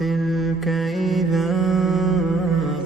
تلك إذا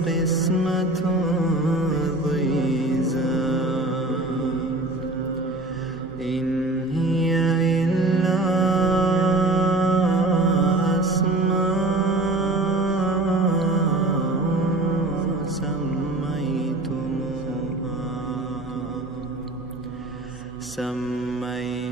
قسمة ضيزى إن هي إلا أسماء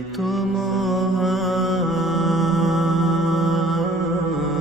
سميتموها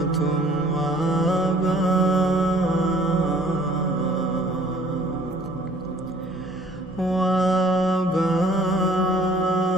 أنتم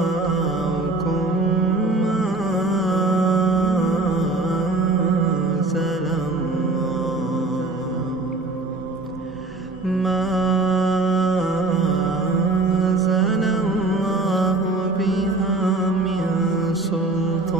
وآباؤكم ما أنزل الله بها من سلطان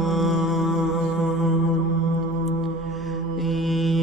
إن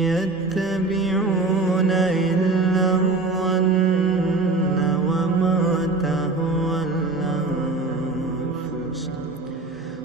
يتبعون إلا الظن وما تهوى الأنفس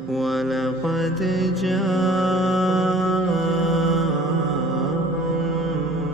ولقد جاءهم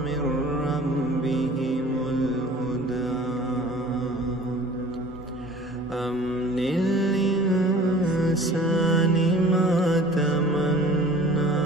من ربهم الهدى أم للإنسان ما تمنى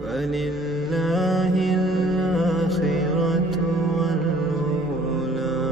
فلله الآخرة والأولى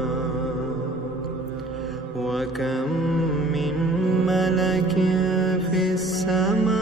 وكم من ملك في السماوات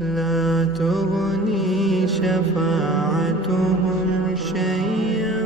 لا تغني شفاعتهم شيئا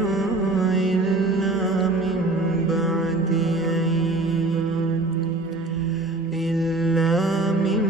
إلا من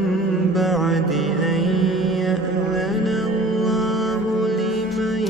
بعد أن يأذن الله لمن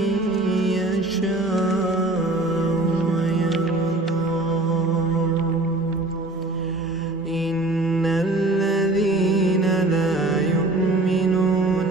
يشاء ويرضى إن الذين لا يؤمنون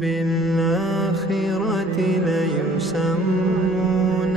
بالآخرة ليسمون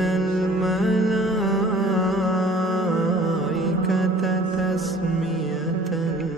الملائكة تسمية الأنثى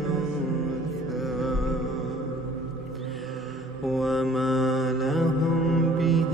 وما لهم به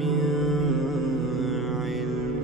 من علم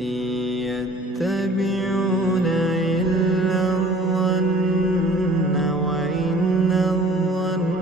إن يتبعون إلا الظن وإن الظن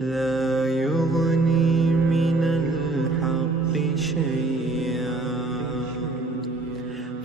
لا يغني من الحق شيئا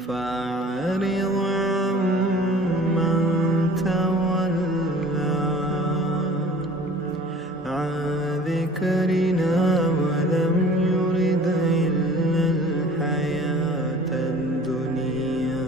فأعرض عمن تولى عن ذكرنا ولم يرد إلا الحياة الدنيا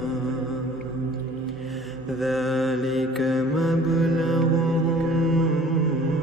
ذلك مبلغهم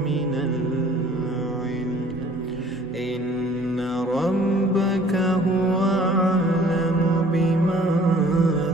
من العلم إن ربك هو أعلم بمن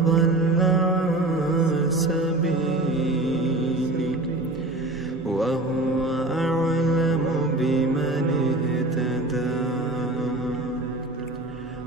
ضل عن سبيله وهو أعلم بمن اهتدى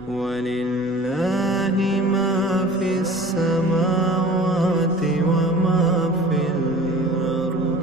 ولله ما في السماوات وما في الأرض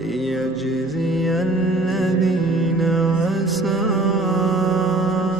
ليجزي الذين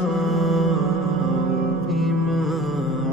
أساءوا بما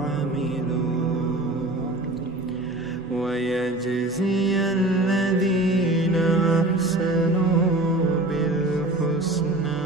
عملوا ويجزي الذين أحسنوا بالحسنى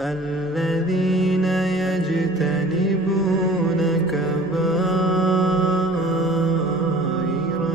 الذين يجتنبون كبائر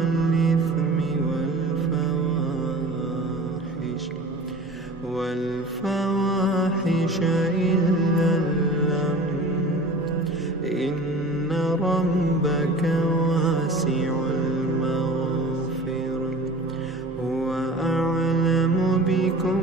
الإثم والفواحش إلا اللمم إن ربك واسع المغفرة هو أعلم بكم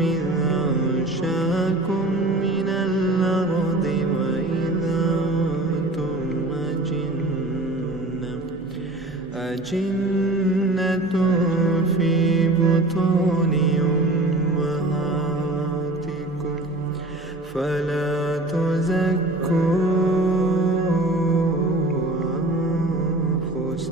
إذ أنشأكم من الأرض وإذا أنتم أجنة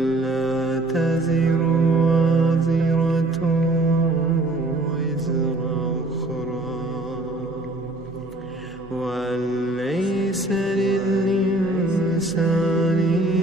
ألا تزر وازرة وزر أخرى وأن ليس للإنسان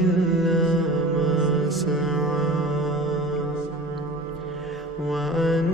إلا ما سعى وأن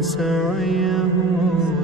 سعيه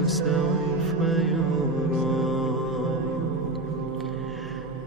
سوف يرى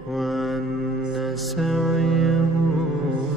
وأن سعيه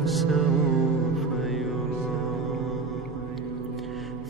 سوف يرى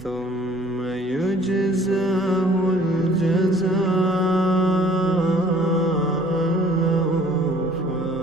ثم يجزاه الجزاء الأوفى